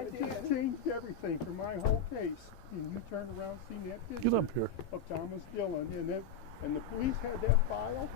It just changed everything for my whole case. And you turned around, seen that picture. Get up here. Of Thomas Dillon, and the police had that file.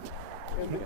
And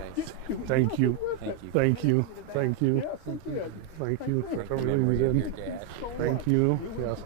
Thank you. Thank you. Thank you. Yes, they did. Thank you for everything you did. Thank you. Yes.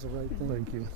Thank you.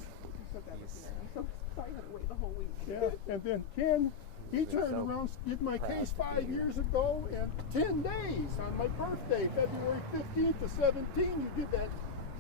Yeah, and then Ken, he turned around, did my case 5 years ago, and 10 days on my birthday, February 15th to 17th, you did that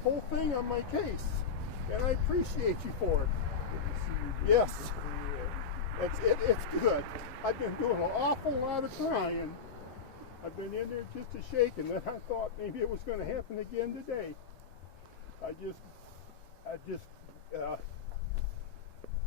whole thing on my case. And I appreciate you for it. Yes. It's good. I've been doing an awful lot of crying. I've been in there just to shake, and then I thought maybe it was going to happen again today. I just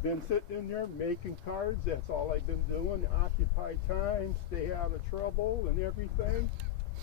been sitting in there making cards. That's all I've been doing. Occupy time, stay out of trouble, and everything.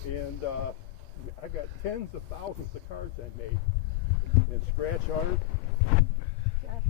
And I got tens of thousands of cards I made. And scratch art. Jeff.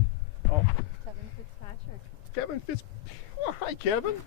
Oh. Kevin Fitzpatrick. Kevin Oh, hi, Kevin.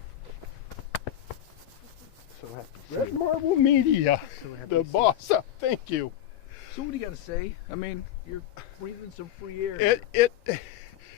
So happy. Red Marble Media, the boss. Thank you. So what do you got to say? I mean, you're breathing some free air.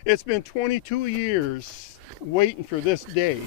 It's been 22 years waiting for this day,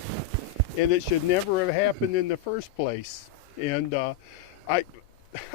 and it should never have happened in the first place. And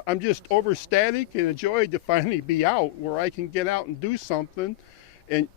I'm just overstatic and enjoyed to finally be out where I can get out and do something. And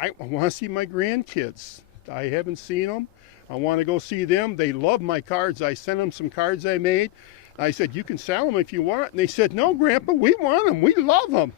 I want to see my grandkids. I haven't seen them. I want to go see them. They love my cards. I sent them some cards I made. I said, you can sell them if you want. And they said, no, Grandpa, we want them. We love them.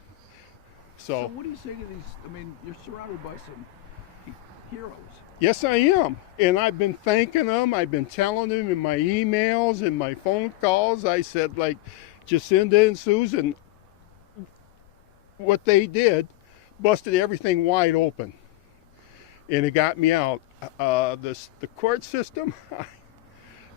So what do you say to these? I mean, you're surrounded by some heroes. Yes, I am. And I've been thanking them. I've been telling them in my emails and my phone calls. I said, like, Jacinda and Susan, what they did busted everything wide open. And it got me out. The court system,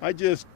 I just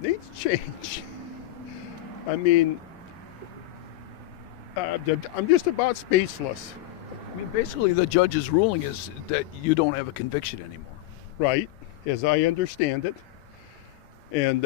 needs change. I mean, I'm just about speechless. I mean, basically, the judge's ruling is that you don't have a conviction anymore. Right, as I understand it. And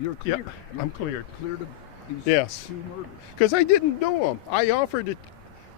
you're cleared. Yeah, I'm cleared. Cleared of these two murders. Because I didn't do them. I offered it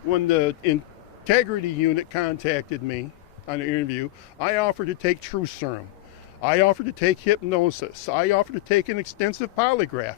when the integrity unit contacted me on an interview. I offered to take truth serum. I offered to take hypnosis. I offered to take an extensive polygraph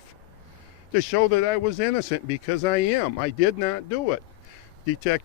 to show that I was innocent, because I am. I did not do it. Show he didn't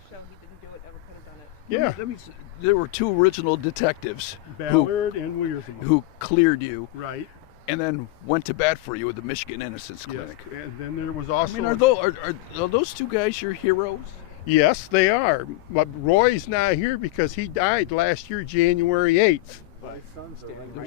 do it, never could have done it. Yeah. Let me say, there were two original detectives Ballard and Weirson, who cleared you. Right. And then went to bat for you at the Michigan Innocence Clinic. Yes. And then there was also... I mean, are those two guys your heroes? Yes, they are. But Roy's not here because he died last year, January 8th.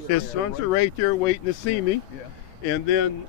His sons are right there waiting to see me. Yeah. And then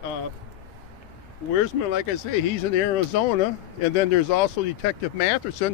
Wiersma, like I say, he's in Arizona. And then there's also Detective Matherson.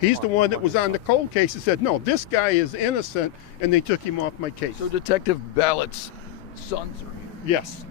He's the one that was on the cold case and said, no, this guy is innocent, and they took him off my case. So Detective Ballott's sons are here. Yes.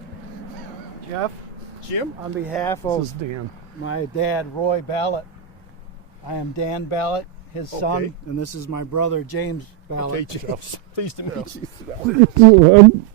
Jeff, Jim? on behalf This of is Dan. my dad, Roy Ballott, I am Dan Ballott, his son, Okay. and this is my brother, James Ballott. Okay, Jeff. Pleased to meet you.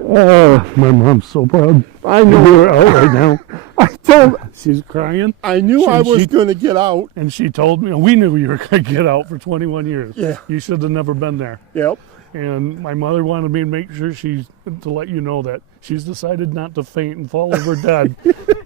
Oh, my mom's so proud. I know you're out right now. She's crying. I knew I was going to get out. And she told me, we knew you were going to get out for 21 years. Yeah. You should have never been there. Yep. And my mother wanted me to make sure to let you know that she's decided not to faint and fall over dead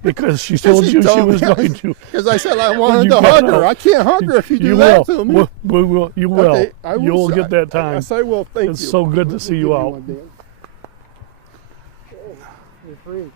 because she told you she was going to. Because I said I wanted to hug her. I can't hug her if you do that to me. You will. Okay, you will get that time. Yes, I will. Thank you. It's so good to see you out. You're free.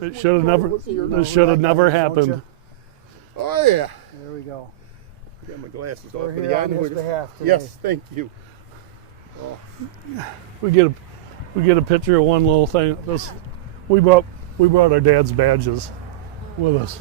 It should have never. This should have never happened. Oh yeah. There we go. Got my glasses We're off. here on his behalf today. Yes, thank you. Oh. We get a picture of one little thing. We brought our dad's badges with us.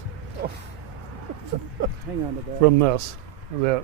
Hang on to that. From this, that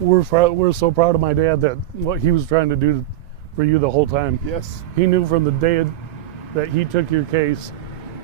we're so proud of my dad that what he was trying to do for you the whole time. Yes. He knew from the day that he took your case,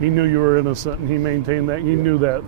he knew you were innocent, and he maintained that. He knew that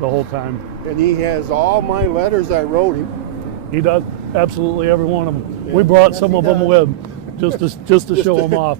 the whole time. And he has all my letters I wrote him. He does, absolutely every one of them. We brought some of them with. just to show them off.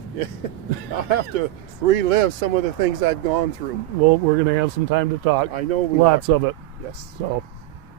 I'll have to relive some of the things I've gone through. Well, we're going to have some time to talk. I know we Lots are. of it. Yes. So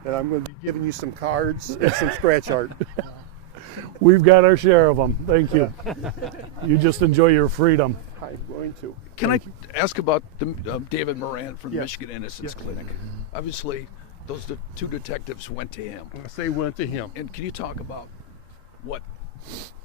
And I'm going to be giving you some cards and some scratch art. we've got our share of them. Thank you. You just enjoy your freedom. I'm going to. Can I ask about the, David Moran from the Yes. Michigan Innocence Clinic? Obviously, those two detectives went to him. They went to him. And can you talk about what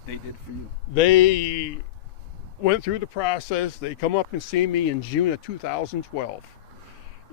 they did for you? They went through the process. They come up and see me in June of 2012.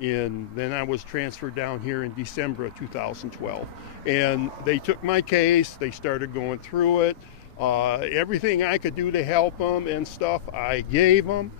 And then I was transferred down here in December of 2012. And they took my case. They started going through it. Everything I could do to help them and stuff, I gave them.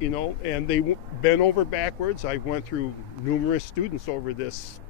You know, and they bent over backwards. I went through numerous students over this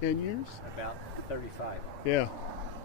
10 years. About 35. Yeah,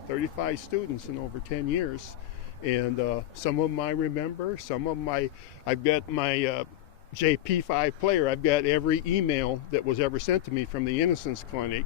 35 students in over 10 years. And some of them I remember, some of them I've got my JP5 player. I've got every email that was ever sent to me from the Innocence Clinic.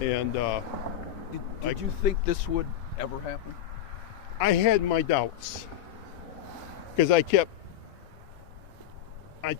And Did you think this would ever happen? I had my doubts because I'd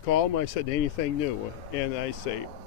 call them, I said, anything new? And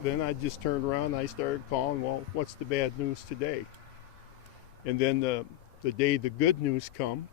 then I just turned around and I started calling, well, what's the bad news today? And then the day the good news come,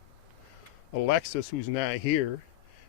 Alexis, who's not here,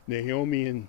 Naomi and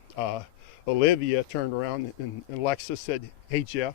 Olivia turned around and Alexis said, hey, Jeff,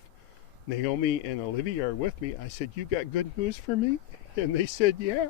Naomi and Olivia are with me. I said, you got good news for me? And they said, yeah.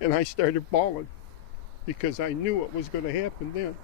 And I started bawling because I knew what was going to happen then.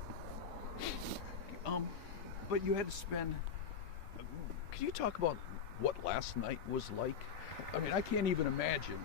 But you had to spend. Can you talk about what last night was like? I mean, I can't even imagine.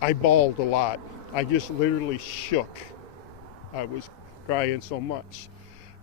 I bawled a lot. I just literally shook. I was crying so much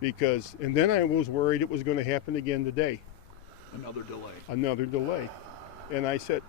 and then I was worried it was going to happen again today. Another delay. Another delay. And I said,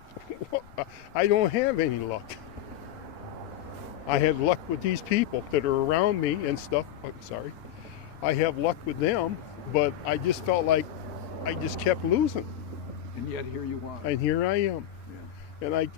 I don't have any luck. I had luck with these people that are around me and stuff. Oh, sorry. I have luck with them, but I just felt like I just kept losing. And yet here you are. And here I am. Yeah. And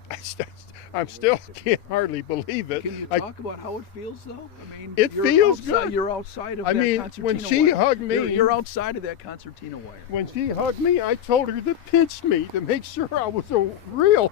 I'm still can't hardly believe it. Can you talk about how it feels, though? I mean, it feels good. You're outside of I that mean, concertina when she wire. hugged me, You're outside of that concertina wire. When she hugged me, I told her to pinch me to make sure I was real,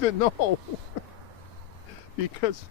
to know, because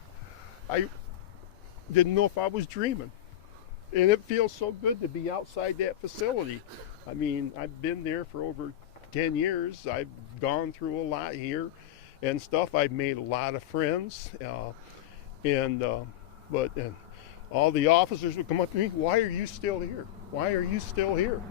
I didn't know if I was dreaming. And it feels so good to be outside that facility. I mean, I've been there for over 10 years. I've gone through a lot here and stuff. I've made a lot of friends. But all the officers would come up to me, why are you still here? Why are you still here?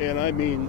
And I mean,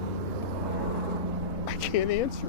I can't answer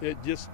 it. It just...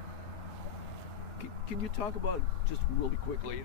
Can you talk about, just really quickly,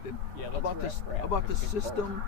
about the system?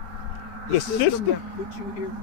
The system that put you here?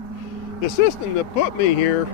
The system that put me here,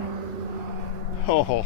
oh.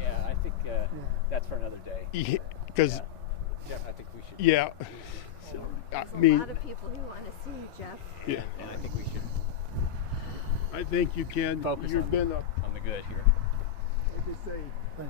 Yeah, I think that's for another day. Because, Jeff, I think we should. yeah. There's I mean, a lot of people who want to see you, Jeff. yeah. And I think we should I think you can. Focus You've on- been on the good here. like I say,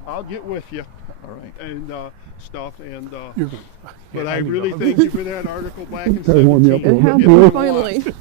I'll get with you All right. and stuff. And You're good. but Yeah, I need to really go. thank you for that article back in Gotta warm you up a 17. little bit. It meant a lot. Finally.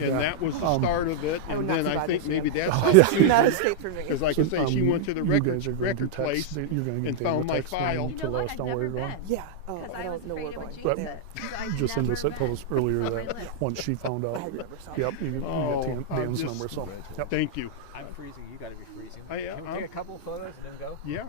And that was the start of it. Oh, And not then too I bad think this maybe year. that's how Yeah. she Not a state for me. because like I say, she went to the you record guys are going to record text. place You're going to and get found David my text me file. to let us know where you're going. Yeah. Oh, Because I I was don't know where afraid we're it going. would But jinx it. just send us that told us earlier that once she found out. I had never saw Yep, you Oh, get I'm Dan's just- number. So, yep. Thank you. I'm freezing. You got to be freezing. I- Can we I'm- take a couple photos and then go? Yeah.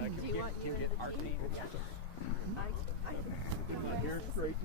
Can Do we you get, want can you we and get the our team? team? My hair's straight.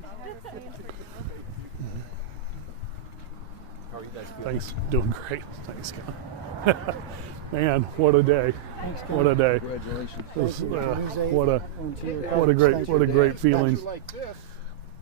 How are you guys feeling? Thanks. Doing great. Thanks, Ken. Man, what a day. What a day. Congratulations. This, What what a great feeling. Picture like this,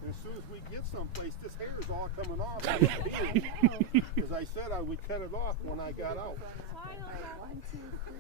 and as soon as we get someplace, this hair is all coming off. As I said, I would cut it off when I got out. 1, 2, 3.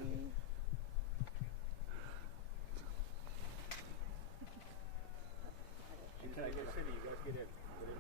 Can I go city? You guys get in.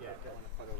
Yeah, I want a photo.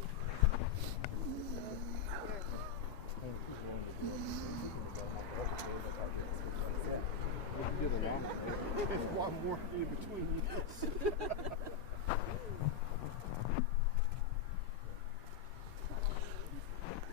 It's one I'm more in between years.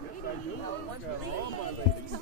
Yes, I do. Got all my ladies.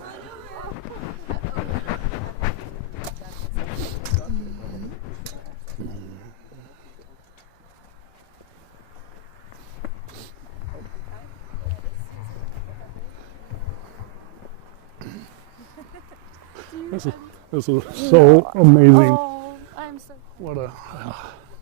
This is so amazing. Oh, I'm so. What a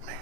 man.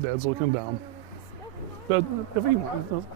Dad's looking down. But if he wants,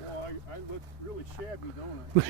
Well, I look really shabby, don't I?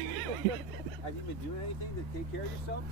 Have you been doing anything to take care of yourself?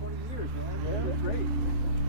20 years, man. That's great.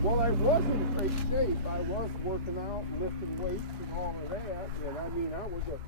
Well, I was in great shape. I was working out, lifting weights, and all of that. And I mean, I was a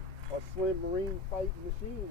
slim Marine fighting machine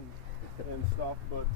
and stuff. But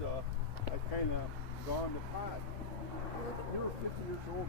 I kind of gone to pot. You were 50 years old.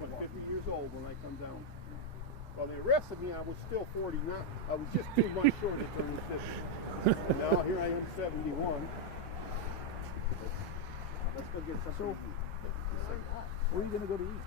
But 50 years old when I come down. Well, they arrested me. I was still 49. I was just 2 months short of turning 50. And now here I am, 71. Let's go get some. Where are you going to go to eat?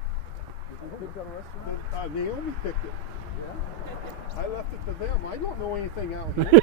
You picked on a restaurant? Naomi picked it. Yeah. I left it to them. I don't know anything out here.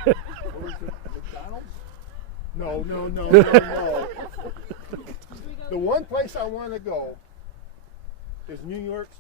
Or is it McDonald's? No. The one place I want to go is New York's,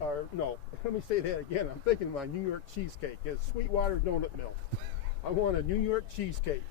or no, let me say that again. I'm thinking of my New York cheesecake. It's Sweetwater Donut Mill. I want a New York cheesecake.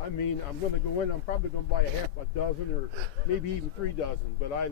I mean, I'm going to go in. I'm probably going to buy a dozen or maybe even 3 dozen. But I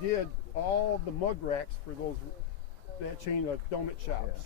did all the mug racks for that chain of donut shops.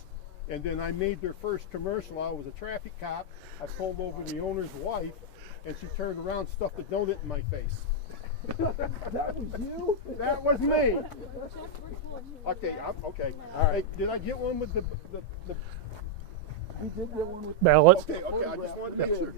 And then I made their first commercial. I was a traffic cop. I pulled over the owner's wife, and she turned around, stuffed a donut in my face. That was you? That was me. Okay, okay. All right. Hey, did I get one with the You did get one with ballot. Okay, I just wanted to make sure.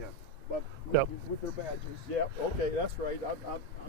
But Yep. with their badges. Yep. Okay, that's right.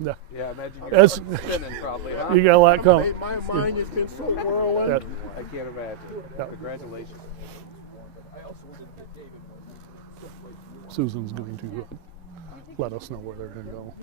Yeah. Yeah, imagine you're That's- spinning probably, huh? You got a lot coming. My mind has been so whirling. Yeah. I can't imagine. Yeah. Congratulations. Susan's going to let us know where they're going to go.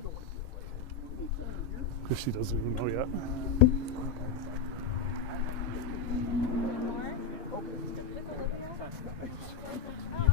Because she doesn't even know yet.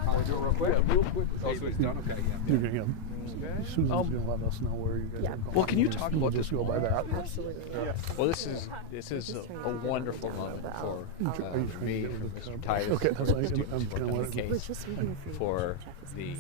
I'll do it real quick. Oh, so it's done? Okay, yeah. You're going to Susan's going to let us know where you guys are going. Well, can you talk We'll about just this? go by that. Absolutely. Well, this is a wonderful moment for me, for Mr. Titus, Okay, for that's the fine. students I'm working gonna on let the it- case, for the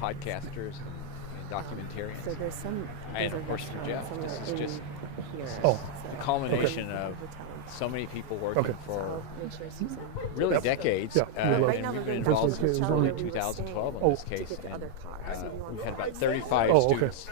podcasters and documentarians, So there's some. and of course for Jeff. This is just Oh. the culmination of so many people working Okay. for Make sure Susan. really decades, Yeah, we'd love- and we've been Right now involved we're since going to early tell 2012 Oh. on this To case, get the and other car. So you want we've to had about follow 35 Oh, okay. students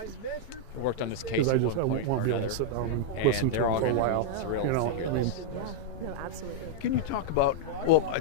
who worked on this case Because at I just one point want or to be able to another, sit down and and listen to they're all it for a going to while. be thrilled You know, to hear I mean, this. Yeah. No, absolutely. Can you talk about, well,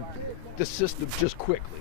the system just quickly?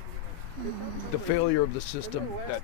The failure of the system that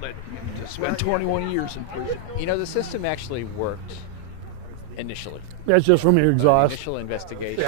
led him to spend 21 years in prison. You know, the system actually worked initially. that's just from your exhaust. Initial investigation.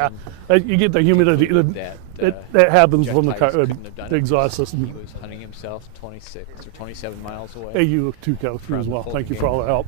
Yeah, you get the humidity that happens Jeff from Titus couldn't have done the it exhaust because system. He was hunting himself 26 or 27 miles away. Hey, you too, Cal, from as the well. full Thank you for all the help.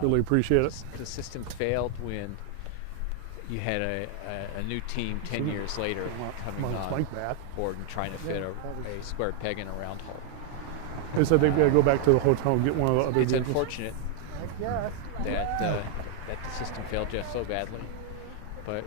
Really appreciate it. The system failed when you had a new team 10 years later coming Well, it's on like that. board and trying to fit a square peg in a round hole. They said they've got to go back to the hotel and get one of the other It's vehicles. unfortunate that the system failed Jeff so badly, but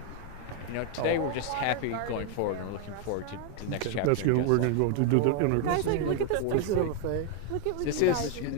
you know, today we're just happy going forward and we're looking forward to the next chapter. That's good. in We're Jeff's going to go to do the interview. Guys, like, look at this picture. buffet. Look at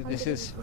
This is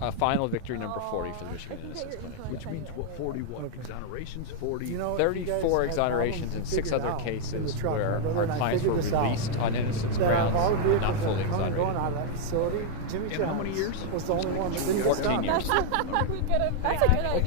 a final victory number 40 for the Michigan Innocence Clinic. Which means what, 40 what? Exonerations? 40? You know, if you guys 34 had exonerations problems, and you 6 figure it other out in the cases truck. where My brother our and I clients were figured this out. released on innocence That grounds, of all the but vehicles not that fully were coming and going exonerated. out of that facility, Jimmy And how many John's years? was the only one that didn't get 14 stopped. years. That's a good idea.